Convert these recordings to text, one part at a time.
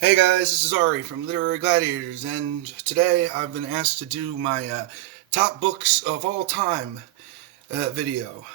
Hey guys, this is Ari from Literary Gladiators, and today I've been asked to do my top books of all time video.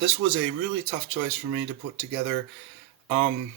This was a really tough choice for me to put together. You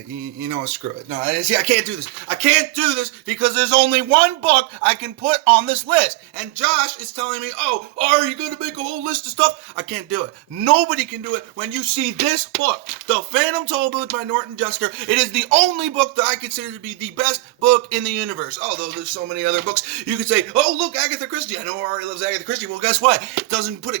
know what, screw it. No, see, I can't do this. I can't do this because there's only one book I can put on this list. And Josh is telling me, oh, are you going to make a whole list of stuff? I can't do it. Nobody can do it. When you see this book, The Phantom Tollbooth by Norton Juster, it is the only book that I consider to be the best book in the universe. Although there's so many other books. You could say, oh, look, Agatha Christie. I know Ari loves Agatha Christie. Well, guess what? It doesn't put a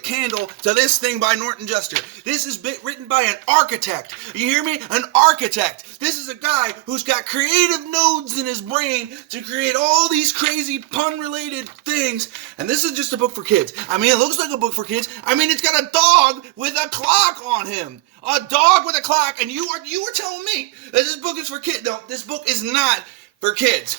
candle to this thing by Norton Juster. This is written by an architect. You hear me? An architect. This is a guy who's got creative nodes in his brain to create all these crazy pun-related things. And this is just a book for kids. I mean, it looks like a book for kids. I mean, it's got a dog with a clock on him. A dog with a clock. And you were telling me that this book is for kids. No, this book is not for kids.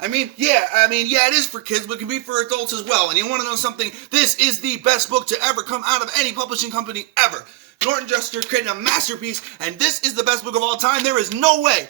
It is for kids, but it can be for adults as well. And you want to know something? This is the best book to ever come out of any publishing company ever. Norton Juster created a masterpiece, and this is the best book of all time. There is no way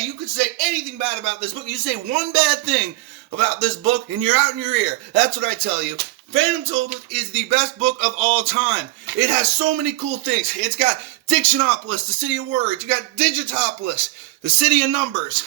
you could say anything bad about this book. You say one bad thing about this book, and you're out in your ear. That's what I tell you. Phantom Tollbooth is the best book of all time. It has so many cool things. It's got Dictionopolis, the city of words. You got Digitopolis, the city of numbers.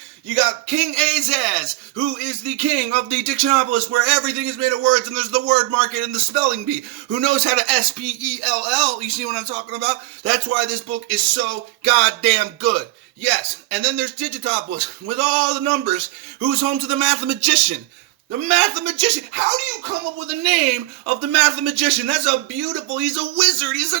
You got King Azaz, who is the king of the Dictionopolis, where everything is made of words, and there's the word market and the spelling bee, who knows how to spell. You see what I'm talking about? That's why this book is so goddamn good. Yes, and then there's Digitopolis, with all the numbers, who's home to the Mathemagician. The Mathemagician. How do you come up with a name of the Mathemagician? That's a beautiful, he's a wizard. He's a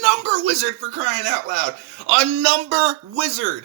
number wizard, for crying out loud. A number wizard.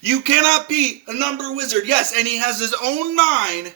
You cannot be a number wizard. Yes, and he has his own minds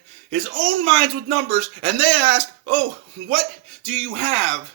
with numbers, and they ask, oh, what do you have?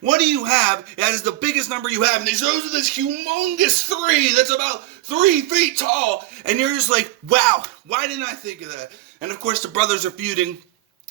What do you have that is the biggest number you have? And they show this humongous 3 that's about 3 feet tall. And you're just like, wow, why didn't I think of that? And of course, the brothers are feuding.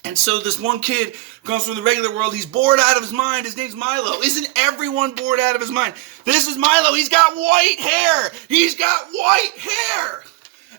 And so this one kid comes from the regular world. He's bored out of his mind. His name's Milo. Isn't everyone bored out of his mind? This is Milo. He's got white hair. He's got white hair.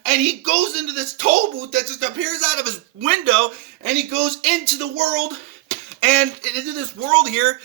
And he goes into this toll booth that just appears out of his window. And he goes into the world. And into this world here,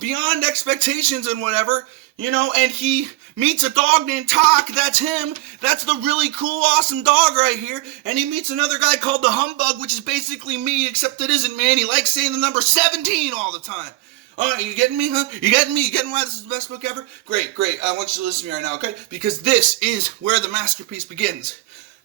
beyond expectations and whatever, you know, and he meets a dog named Talk. That's him. That's the really cool, awesome dog right here. And he meets another guy called the Humbug, which is basically me, except it isn't, man. He likes saying the number 17 all the time. All right, you getting me, huh? You getting me? You getting why this is the best book ever? Great. I want you to listen to me right now, okay? Because this is where the masterpiece begins.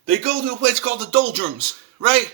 They go to a place called the Doldrums, right?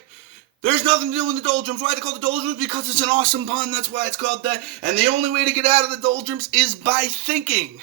There's nothing to do in the Doldrums. Why they call it the Doldrums? Because it's an awesome pun. That's why it's called that. And the only way to get out of the Doldrums is by thinking.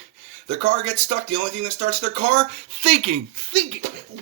Their car gets stuck. The only thing that starts their car? Thinking.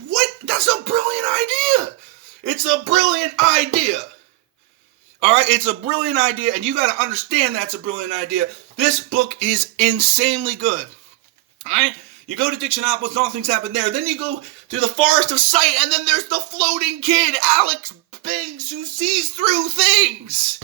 What? That's a brilliant idea. It's a brilliant idea. All right? It's a brilliant idea, and you got to understand that's a brilliant idea. This book is insanely good. All right? You go to Dictionopolis, nothing's happened there. Then you go to the Forest of Sight, and then there's the floating kid, Alex Biggs, who sees through things.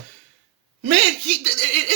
Man,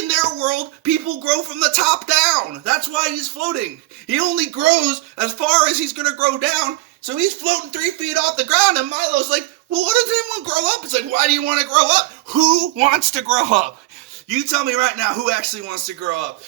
in their world, people grow from the top down. That's why he's floating. He only grows as far as he's going to grow down. So he's floating 3 feet off the ground, and Milo's like, well, what does anyone grow up? It's like, why do you want to grow up? Who wants to grow up? You tell me right now who actually wants to grow up.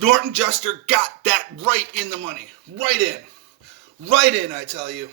Norton Juster got that right in the money. Right in, I tell you.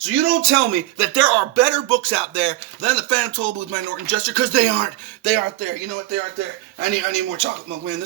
So you don't tell me that there are better books out there than The Phantom Tollbooth by Norton Juster, because they aren't. They aren't there. You know what? They aren't there. I need more chocolate milk, man.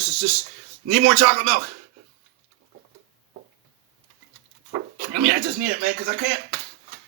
Need more chocolate milk. I just need it, man, because I can't.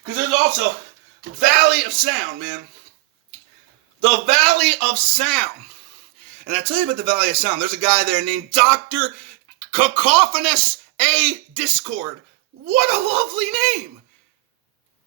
Because there's also Valley of Sound, man. The Valley of Sound. And I tell you about the Valley of Sound. There's a guy there named Dr. Cacophonous A. Discord. What a lovely name.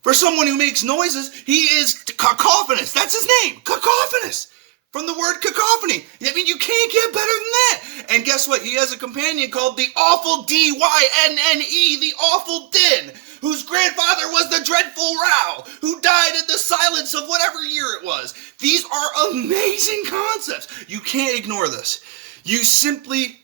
For someone who makes noises, he is cacophonous. That's his name, cacophonous. From the word cacophony. I mean, you can't get better than that. And guess what? He has a companion called the Awful D-Y-N-N-E, the Awful Din, whose grandfather was the Dreadful Row, who died in the silence of whatever year it was. These are amazing concepts. You can't ignore this. You simply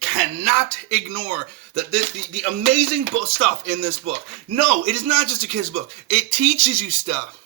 cannot ignore the amazing stuff in this book. No, it is not just a kid's book. It teaches you stuff.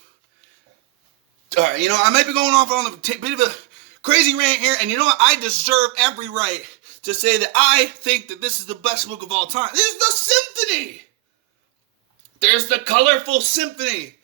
All right, I might be going off on a bit of a crazy rant here, and you know what? I deserve every right to say that I think that this is the best book of all time. This is the symphony. There's the colorful symphony,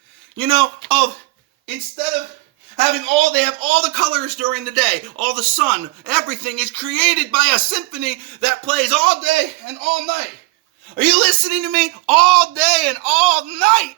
instead of they have all the colors during the day, all the sun, everything is created by a symphony that plays all day and all night. Are you listening to me? All day and all night.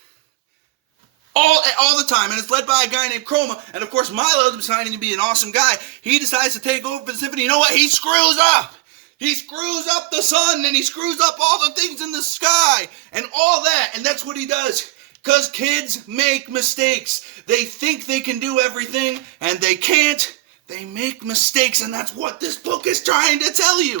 All the time, and it's led by a guy named Chroma, and of course Milo, deciding to be an awesome guy, he decides to take over the symphony. You know what? He screws up. He screws up the sun, and he screws up all the things in the sky, and all that, and that's what he does. Because kids make mistakes. They think they can do everything, and they can't. They make mistakes, and that's what this book is trying to tell you.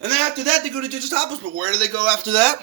And then after that, they go to Digitopus, but where do they go after that?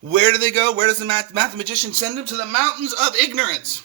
Where do they go? Where does the mathematician send them? To the mountains of ignorance.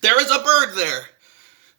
There is a bird there.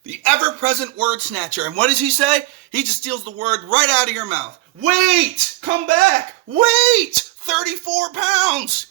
The ever-present word snatcher. And what does he say? He just steals the word right out of your mouth. Wait! Come back! Wait! 34 pounds!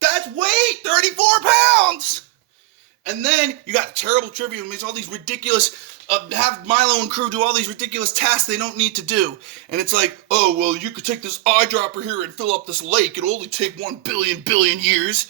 That's weight! 34 pounds! And then you got terrible trivia and makes all these ridiculous, have Milo and crew do all these ridiculous tasks they don't need to do. And it's like, oh, well, you could take this eyedropper here and fill up this lake. It'll only take 1 billion years.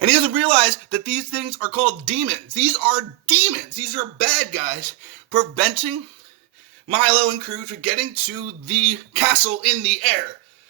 And he doesn't realize that these things are called demons. These are demons. These are bad guys preventing Milo and crew from getting to the castle in the air.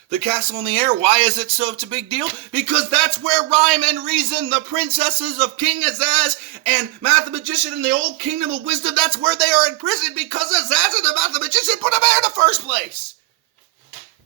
The castle in the air, why is it such a big deal? Because that's where Rhyme and Reason, the princesses of King Azaz and Mathematician and the old kingdom of wisdom, that's where they are in prison because Azaz and the Mathematician put them there in the first place.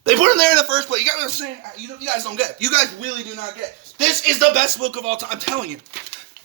They put them there in the first place. You guys understand? You guys don't get it. You guys really do not get it. This is the best book of all time. I'm telling you.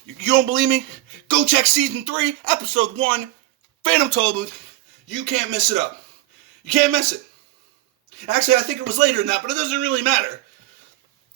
You don't believe me? Go check season 3, episode 1, Phantom Tollbooth. You can't miss it up. You can't miss it. Actually, I think it was later than that, but it doesn't really matter.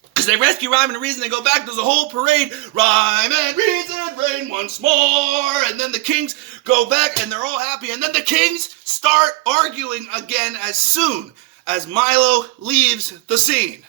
Because they rescue Rhyme and Reason, they go back, there's a whole parade. Rhyme and Reason reign once more. And then the kings go back, and they're all happy. And then the kings start arguing again as soon as Milo leaves the scene.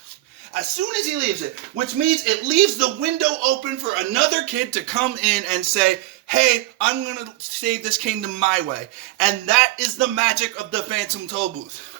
As soon as he leaves it, which means it leaves the window open for another kid to come in and say, hey, I'm going to save this kingdom my way. And that is the magic of the Phantom Tollbooth.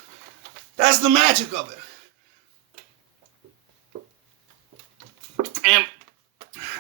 That's the magic of it. And,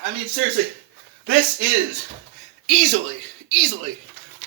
I mean, seriously, this is easily,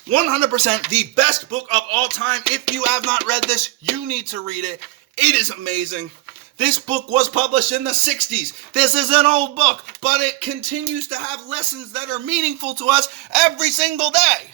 100% the best book of all time. If you have not read this, you need to read it. It is amazing. This book was published in the 60s. This is an old book, but it continues to have lessons that are meaningful to us every single day.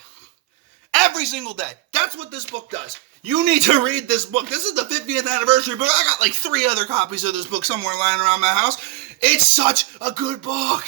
Every single day. That's what this book does. You need to read this book. This is the 50th anniversary book. I got like 3 other copies of this book somewhere lying around my house. It's such a good book.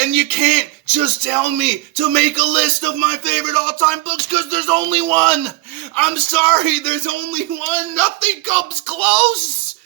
And you can't just tell me to make a list of my favorite all-time books because there's only one. I'm sorry, there's only one. Nothing comes close.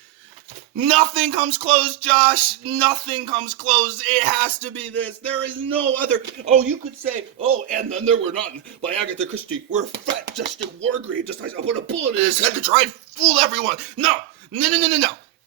Nothing comes close, Josh. Nothing comes close. It has to be this. There is no other. Oh, you could say, oh, and then there were none by Agatha Christine, where Fat Justin Wargrave just I put a bullet in his head to try and fool everyone. No.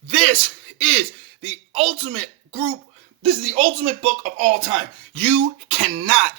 This is the ultimate group. This is the ultimate book of all time. You cannot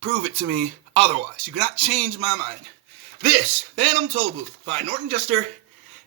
prove it to me otherwise. You cannot change my mind. This, Phantom Tollbooth by Norton Juster,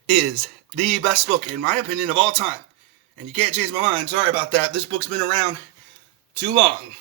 is the best book, in my opinion, of all time. And you can't change my mind. Sorry about that. This book's been around too long.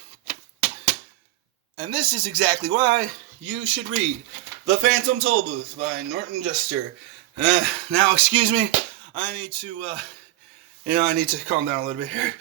And this is exactly why you should read The Phantom Tollbooth by Norton Juster. Now, excuse me. I need to calm down a little bit here.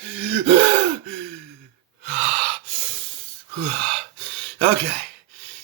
Okay.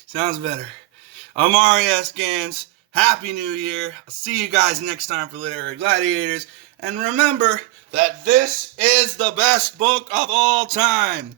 Sounds better. I'm R.E.S. Gans. Happy New Year. I'll see you guys next time for Literary Gladiators. And remember that this is the best book of all time.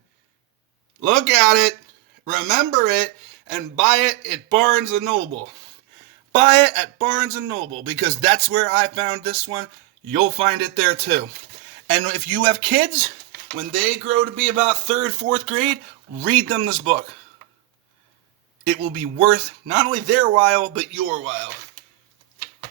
Look at it, remember it, and buy it at Barnes & Noble. Buy it at Barnes & Noble because that's where I found this one. You'll find it there too. And if you have kids, when they grow to be about 3rd, 4th grade, read them this book. It will be worth not only their while, but your while.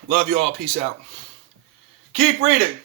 Love you all. Peace out. Keep reading.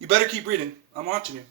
You better keep reading. I'm watching you.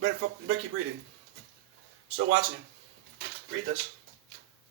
You better keep reading. Still watching you. Read this.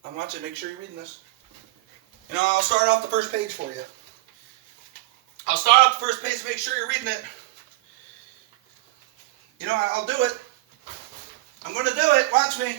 I'm watching. Make sure you're reading this. You know, I'll start off the first page for you. I'll start off the first page to make sure you're reading it. You know, I'll do it. I'm going to do it. Watch me.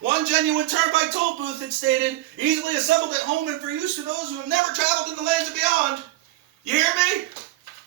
One genuine turnpike toll booth, it stated, easily assembled at home and for use to those who have never traveled in the lands of beyond. You hear me?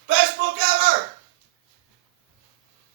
Best book ever!